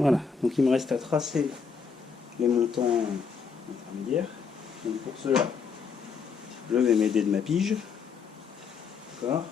Voilà, donc il me reste à tracer les montants intermédiaires. Donc pour cela, je vais m'aider de ma pige. D'accord.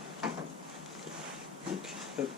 Donc, hop.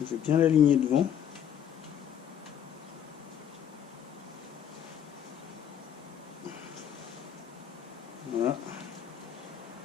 Je vais bien l'aligner devant. Voilà.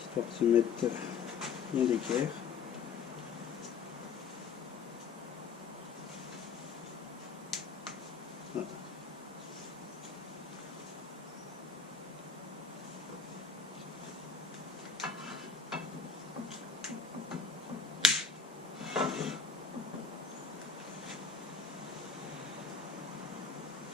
Histoire de se mettre bien d'équerre. Voilà.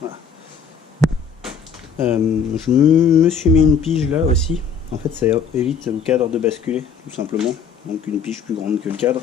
Voilà. Je me suis mis une pige là aussi. En fait, ça évite au cadre de basculer, tout simplement. Donc une pige plus grande que le cadre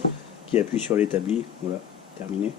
qui appuie sur l'établi. Voilà, terminé.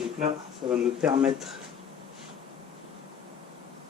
Donc là, ça va me permettre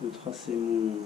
de tracer mon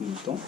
montant.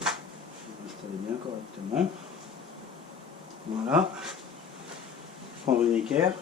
Je vais l'installer bien correctement. Voilà. Prendre une équerre.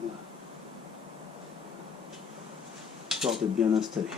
Voilà. Histoire de bien installer.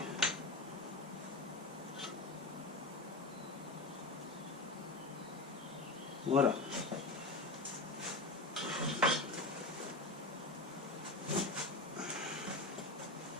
Voilà.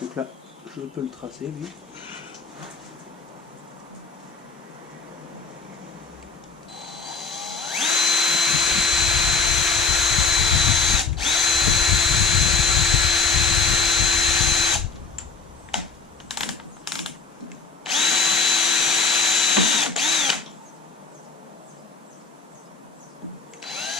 Donc là, je peux le tracer, lui.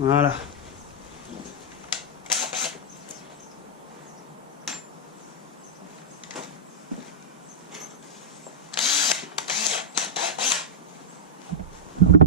Voilà.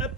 Hop.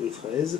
Une fraise.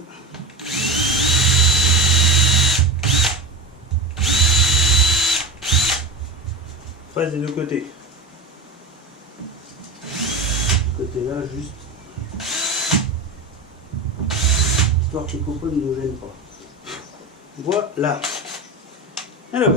Fraise des deux côtés. Côté là, juste histoire que le copeau ne nous gêne pas. Voilà. Alors,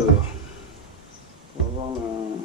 on va avoir un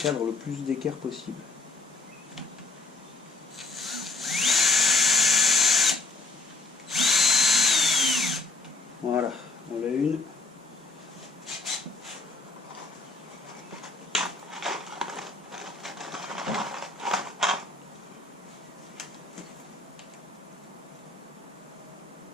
cadre le plus d'équerre possible. Voilà, on l'a une.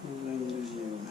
On a une deuxième.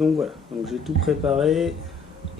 Donc voilà, donc j'ai tout préparé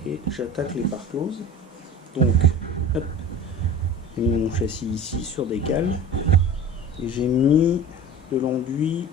et j'attaque les pare closes. Donc, hop, j'ai mis mon châssis ici sur des cales et j'ai mis de l'enduit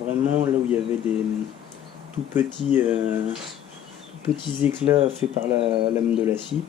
vraiment là où il y avait des tout petits éclats faits par la lame de la scie.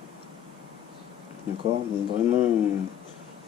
D'accord, donc vraiment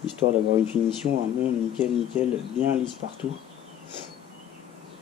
histoire d'avoir une finition vraiment nickel, bien lisse partout.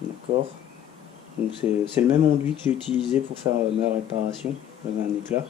D'accord, donc c'est le même enduit que j'ai utilisé pour faire ma réparation. J'avais un éclat.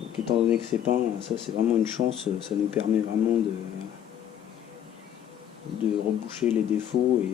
Donc étant donné que c'est peint, ça c'est vraiment une chance, ça nous permet vraiment de reboucher les défauts et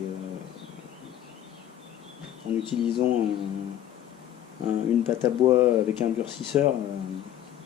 en utilisant une pâte à bois avec un durcisseur,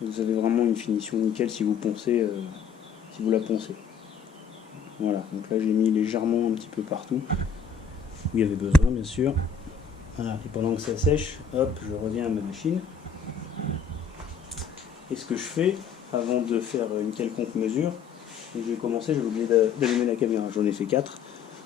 vous avez vraiment une finition nickel si vous poncez, si vous la poncez. Voilà, donc là j'ai mis légèrement un petit peu partout où il y avait besoin bien sûr. Voilà, et pendant que ça sèche, hop, je reviens à ma machine. Et ce que je fais avant de faire une quelconque mesure, donc je vais commencer, j'ai oublié d'allumer la caméra, j'en ai fait 4,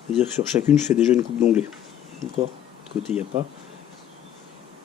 c'est-à-dire que sur chacune je fais déjà une coupe d'onglet. D'accord, de côté il n'y a pas.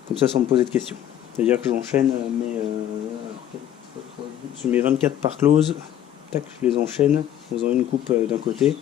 Comme ça sans me poser de questions. C'est-à-dire que j'enchaîne mes 24 pare closes, tac, je les enchaîne en faisant une coupe d'un côté.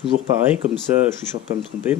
Toujours pareil, comme ça je suis sûr de ne pas me tromper.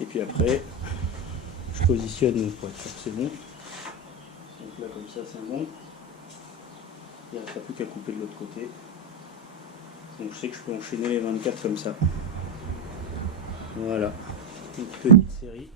Et puis après, je positionne pour être sûr que c'est bon. Donc là comme ça c'est bon. Il ne reste plus qu'à couper de l'autre côté. Donc je sais que je peux enchaîner les 24 comme ça. Voilà, une petite série.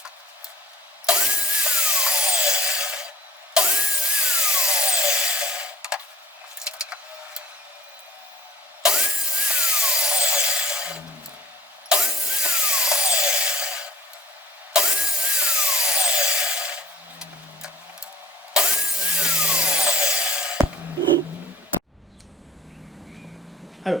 Alors,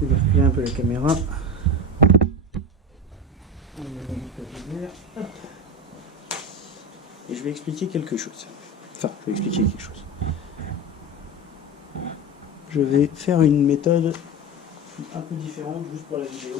je vais replier un peu la caméra. Et je vais expliquer quelque chose. Enfin, je vais expliquer quelque chose. Je vais faire une méthode un peu différente juste pour la vidéo.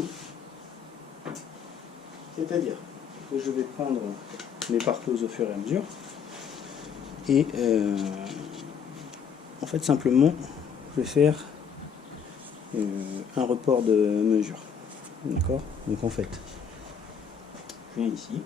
C'est-à-dire que je vais prendre mes pare closes au fur et à mesure. Et en fait, simplement, je vais faire un report de mesure. D'accord? Donc en fait, je viens ici,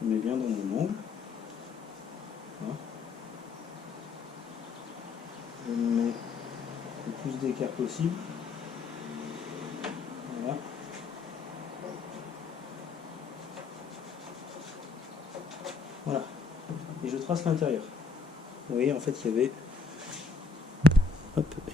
je mets bien dans mon angle. Voilà. Je mets le plus d'écart possible. Voilà. Voilà. Et je trace l'intérieur. Vous voyez, en fait, il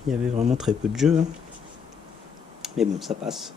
y avait vraiment très peu de jeu. Hein. Mais bon, ça passe.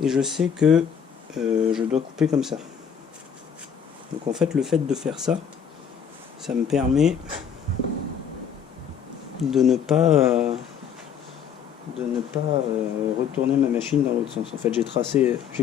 Et je sais que je dois couper comme ça. Donc en fait, le fait de faire ça, ça me permet de ne pas retourner ma machine dans l'autre sens. En fait, j'ai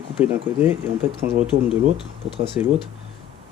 coupé d'un côté, et en fait, quand je retourne de l'autre pour tracer l'autre,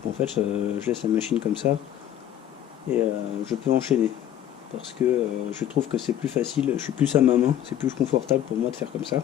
en fait, je laisse la machine comme ça et je peux enchaîner. parce que je trouve que c'est plus facile, je suis plus à ma main, c'est plus confortable pour moi de faire comme ça.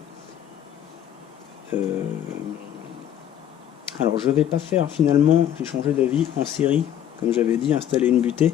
Alors je vais pas faire finalement, j'ai changé d'avis en série, comme j'avais dit, installer une butée,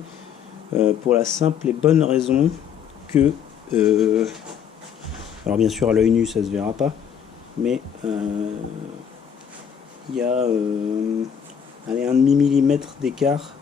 pour la simple et bonne raison que, alors bien sûr à l'œil nu ça se verra pas, mais il y a allez, 1,5 millimètre d'écart.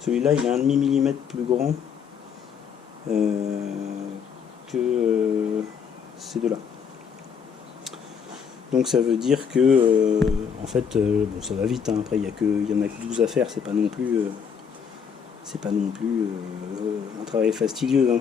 Celui-là il est 1,5 millimètre plus grand que ces deux-là. Donc ça veut dire que en fait bon ça va vite, hein. Après il y en a que 12 à faire, c'est pas non plus un travail fastidieux, hein.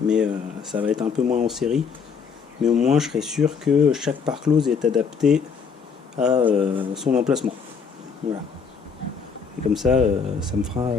Mais ça va être un peu moins en série, mais au moins je serai sûr que chaque part-close est adapté à son emplacement. Voilà. Et comme ça, ça me fera,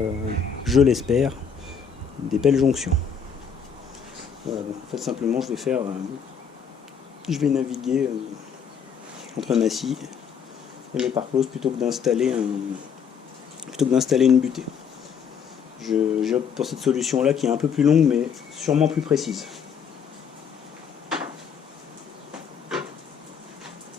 je l'espère, des belles jonctions. Voilà, donc en fait simplement je vais naviguer entre ma scie et mes part-close plutôt que d'installer une butée. J'opte pour cette solution là qui est un peu plus longue mais sûrement plus précise.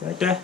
D'accord.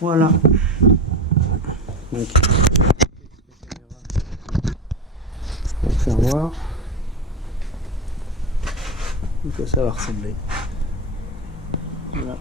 Voilà. Donc, pour faire voir à quoi ça va ressembler. Voilà.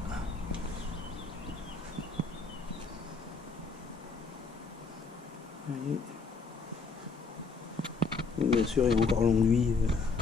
Donc, bien sûr, il y a encore l'enduit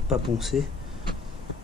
pas poncé,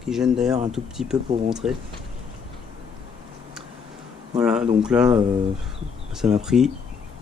qui gêne d'ailleurs un tout petit peu pour rentrer. Voilà, donc là, ça m'a pris,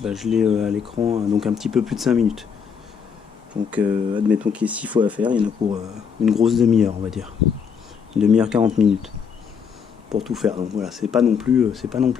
je l'ai à l'écran, donc un petit peu plus de 5 minutes. Donc admettons qu'il y ait 6 fois à faire, il y en a pour une grosse demi-heure, on va dire. Une demi-heure, 40 minutes pour tout faire. Donc voilà, c'est pas non plus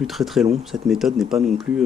très très long. Cette méthode n'est pas non plus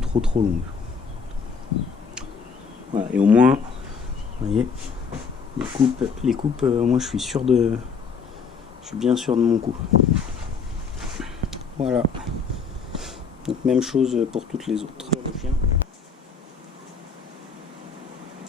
trop longue. Voilà, et au moins, vous voyez, les coupes, moi je suis bien sûr de mon coup. Voilà. Donc même chose pour toutes les autres.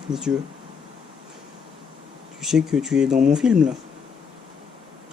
Si tu veux. Tu sais que tu es dans mon film là.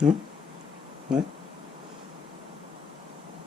Hein? Ouais.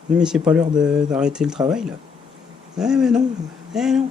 Mais c'est pas l'heure d'arrêter le travail là. Ouais mais non. Non. Non.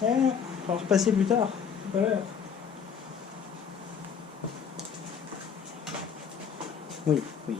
On va repasser plus tard. C'est pas l'heure. Oui, oui.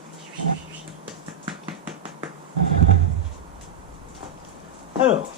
Alors,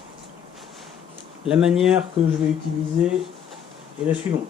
la manière que je vais utiliser est la suivante.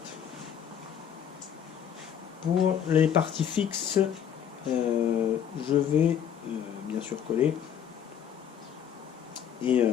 Pour les parties fixes, je vais bien sûr coller. Et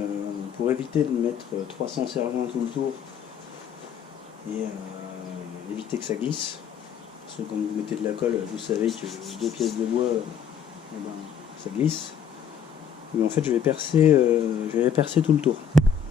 pour éviter de mettre 300 serre-joints tout le tour et éviter que ça glisse, parce que quand vous mettez de la colle, vous savez que 2 pièces de bois, ça glisse. Mais en fait, je vais percer tout le tour.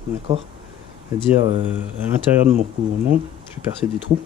D'accord ? C'est-à-dire à l'intérieur de mon recouvrement, je vais percer des trous.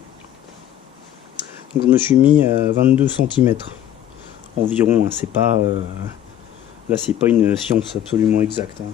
Donc je me suis mis à 22 cm environ. Hein. C'est pas là, c'est pas une science absolument exacte. Hein.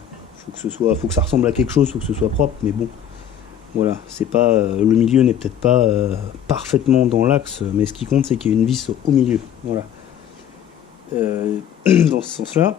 Faut que ça ressemble à quelque chose, faut que ce soit propre, mais bon, voilà, c'est pas le milieu n'est peut-être pas parfaitement dans l'axe, mais ce qui compte c'est qu'il y a une vis au milieu, voilà. Dans ce sens-là.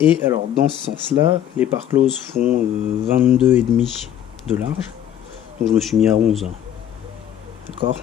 Et alors dans ce sens-là, les parcloses font 22,5 de large, donc je me suis mis à 11, hein. D'accord.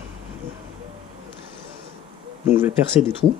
Donc je vais percer des trous,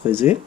fraiser,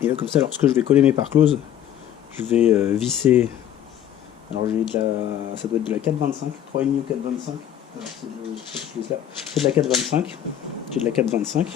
et là comme ça, lorsque je vais coller mes parcloses, je vais visser. Alors j'ai ça doit être de la 4,25, 3,5 ou 4,25. C'est de la 4,25. J'ai de la 4,25.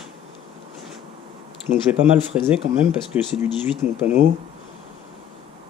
Donc je vais pas mal fraiser quand même parce que c'est du 18 mon panneau.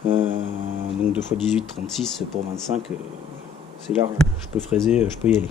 Donc 2 x 18, 36 pour 25, c'est large. Je peux fraiser, je peux y aller.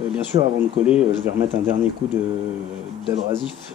Bien sûr, avant de coller, je vais remettre un dernier coup d'abrasif.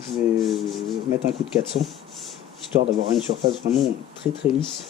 Je vais mettre un coup de 400. Histoire d'avoir une surface vraiment très très lisse.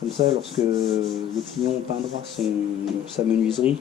Comme ça, lorsque le client peindra sa menuiserie,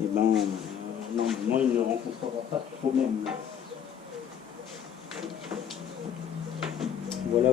et normalement il ne rencontrera pas de problème. Voilà.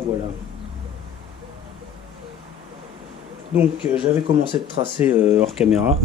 Donc j'avais commencé de tracer hors caméra.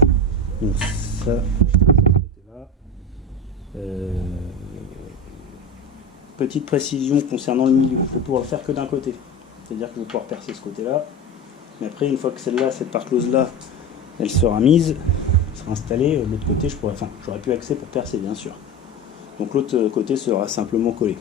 Donc ça, petite précision concernant le milieu, je vais pouvoir le faire que d'un côté. C'est-à-dire que je vais pouvoir percer ce côté-là. Mais après, une fois que cette parclose-là, elle sera mise, sera installée, de l'autre côté, j'aurai plus accès pour percer, bien sûr. Donc l'autre côté sera simplement collé.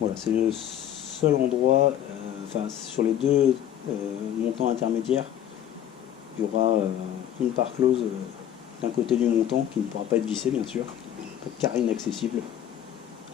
Voilà, c'est le seul endroit, sur les deux montants intermédiaires, il y aura une parclose d'un côté du montant qui ne pourra pas être vissée, bien sûr. Pas de carré inaccessible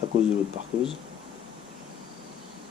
à cause de l'autre parclose.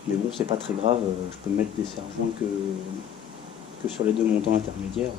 Mais bon, c'est pas très grave, je peux mettre des serre-joints que sur les deux montants intermédiaires.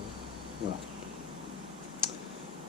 Voilà.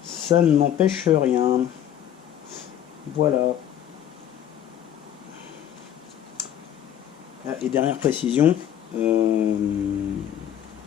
Ça ne m'empêche rien. Voilà. Et dernière précision,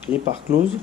les parcloses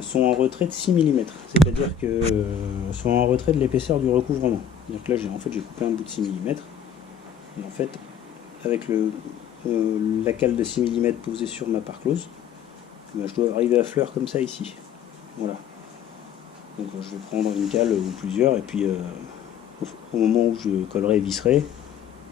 sont en retrait de 6 mm. C'est-à-dire que sont en retrait de l'épaisseur du recouvrement. Donc là, j'ai coupé un bout de 6 mm. Et en fait, avec la cale de 6 mm posée sur ma parclose, je dois arriver à fleur comme ça ici. Voilà. Donc je vais prendre une cale ou plusieurs, et puis au moment où je collerai et visserai,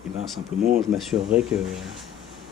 et simplement je m'assurerai que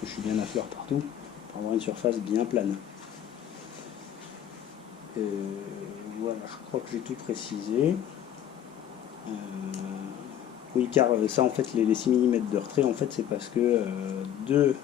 je suis bien à fleur partout pour avoir une surface bien plane. Voilà, je crois que j'ai tout précisé. Oui, car ça, en fait, les 6 mm de retrait, en fait, c'est parce que 2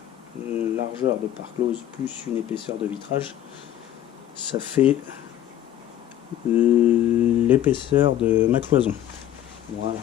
largeurs de parclose plus une épaisseur de vitrage, ça fait l'épaisseur de ma cloison. Voilà.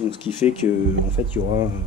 Donc ce qui fait que, en fait, il y aura. Je vais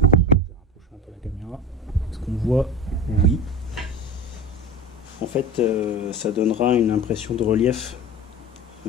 rapprocher un peu la caméra. Est-ce qu'on voit? Oui. En fait, ça donnera une impression de relief.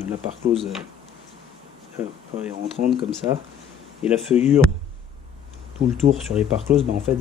La parclose est rentrante comme ça, et la feuillure tout le tour sur les parcloses, en fait,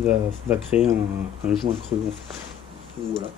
va créer un joint creux. En fait. Voilà.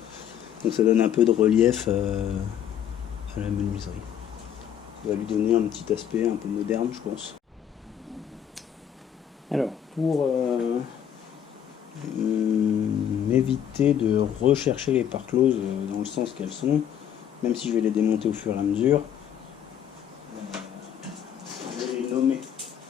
Donc ça donne un peu de relief à la menuiserie. Ça va lui donner un petit aspect un peu moderne, je pense. Alors, pour m'éviter de rechercher les parcloses dans le sens qu'elles sont, même si je vais les démonter au fur et à mesure, je vais les nommer.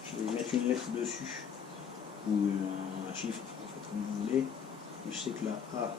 Je vais mettre une lettre dessus, ou un chiffre, en fait, comme vous voulez. Je sais que la A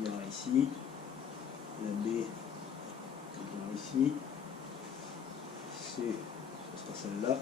viendra ici, la B viendra ici, C ce sera celle-là,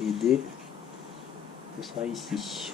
et D ce sera ici.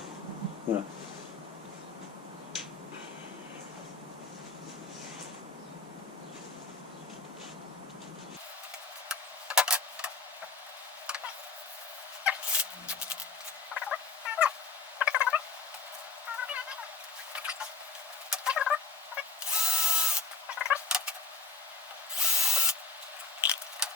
Voilà.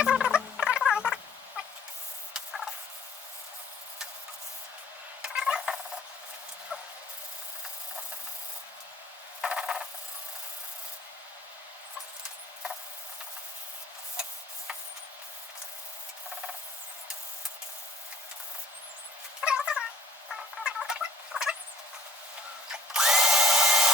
Thank you.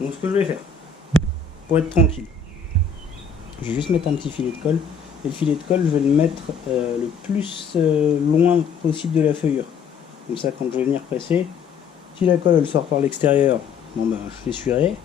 Donc ce que je vais faire, pour être tranquille, je vais juste mettre un petit filet de colle. Et le filet de colle, je vais le mettre le plus loin possible de la feuillure. Comme ça, quand je vais venir presser, si la colle elle sort par l'extérieur, bon ben je l'essuierai.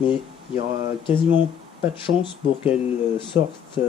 Mais il n'y aura quasiment pas de chance pour qu'elle sorte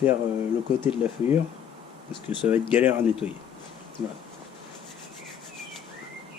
vers le côté de la feuillure. Parce que ça va être galère à nettoyer. Voilà.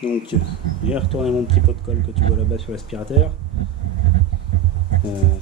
Donc, j'ai retourné mon petit pot de colle que tu vois là-bas sur l'aspirateur.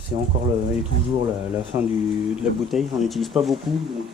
C'est encore et toujours la fin de la bouteille. J'en utilise pas beaucoup, donc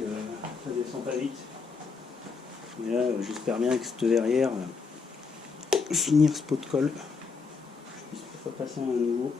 ça descend pas vite. Mais là, j'espère bien que cette verrière finir ce pot de colle. Je puisse pas passer un nouveau.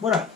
Voilà.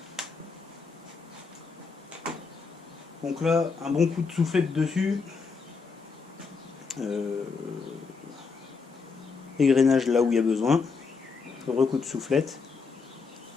Donc là, un bon coup de soufflette dessus. Égrenage là où il y a besoin. Recoup de soufflette.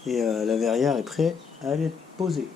Et la verrière est prête à aller être posée.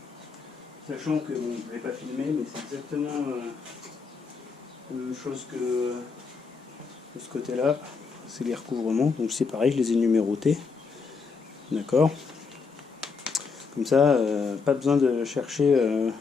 Sachant que, bon, je ne vais pas filmer, mais c'est exactement la même chose que de ce côté-là. C'est les recouvrements. Donc c'est pareil, je les ai numérotés. D'accord. Comme ça, pas besoin de chercher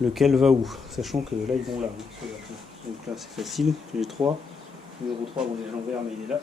lequel va où. Sachant que là, ils vont là. Hein, donc là, c'est facile. J'ai 3. Le numéro 3, bon, il est à l'envers, mais il est là.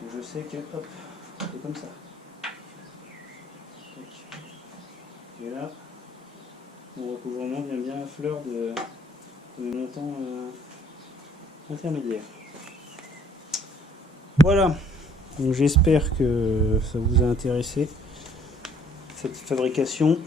Donc je sais que, hop, c'est comme ça. Et là, mon recouvrement vient bien à fleur de mes montants intermédiaires. Voilà. Donc j'espère que ça vous a intéressé, cette fabrication.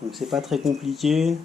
Donc c'est pas très compliqué.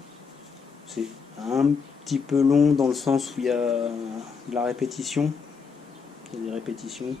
C'est un petit peu long dans le sens où il y a de la répétition. Il y a des répétitions,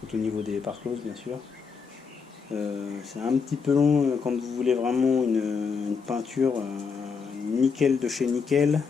tout au niveau des parcloses bien sûr. C'est un petit peu long quand vous voulez vraiment une peinture nickel de chez nickel.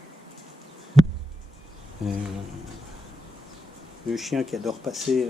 Le chien qui adore passer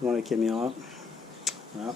dans la caméra. Voilà.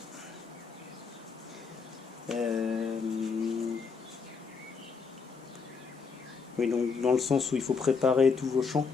Oui, donc dans le sens où il faut préparer tous vos champs,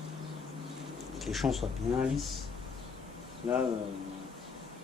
que les champs soient bien lisses. Là,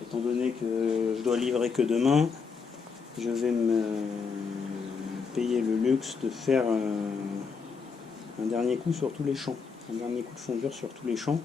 étant donné que je dois livrer que demain, je vais me payer le luxe de faire un dernier coup sur tous les champs, un dernier coup de fondure sur tous les champs.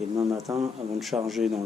Et demain matin, avant de charger dans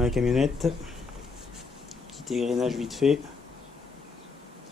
la camionnette, petit égrenage vite fait.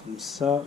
Comme ça,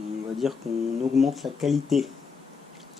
on va dire qu'on augmente la qualité.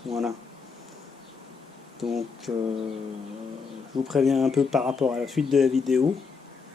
Voilà. Donc, je vous préviens un peu par rapport à la suite de la vidéo.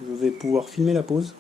Je vais pouvoir filmer la pause.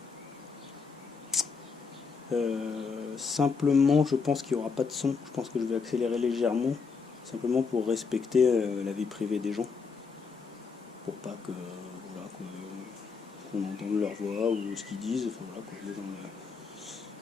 Simplement, je pense qu'il n'y aura pas de son. Je pense que je vais accélérer légèrement, simplement pour respecter la vie privée des gens, pour pas que voilà, qu'on entende leur voix ou ce qu'ils disent. Enfin, voilà,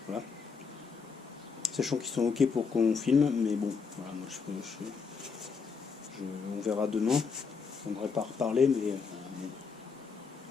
voilà. Sachant qu'ils sont ok pour qu'on filme, mais bon, voilà, moi on verra demain. On ne devrait pas reparler, mais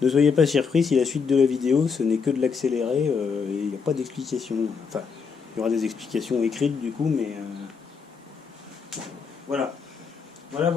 bon. Ne soyez pas surpris si la suite de la vidéo, ce n'est que de l'accéléré, et il n'y a pas d'explication. Enfin, il y aura des explications écrites du coup, mais voilà. Voilà.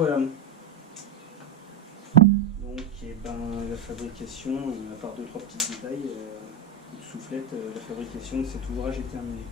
Donc, et ben, la fabrication, à part 2-3 petits détails, de soufflette, la fabrication de cet ouvrage est terminée.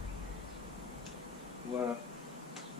Voilà.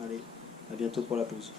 Allez, à bientôt pour la pause.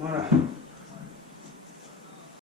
Voilà.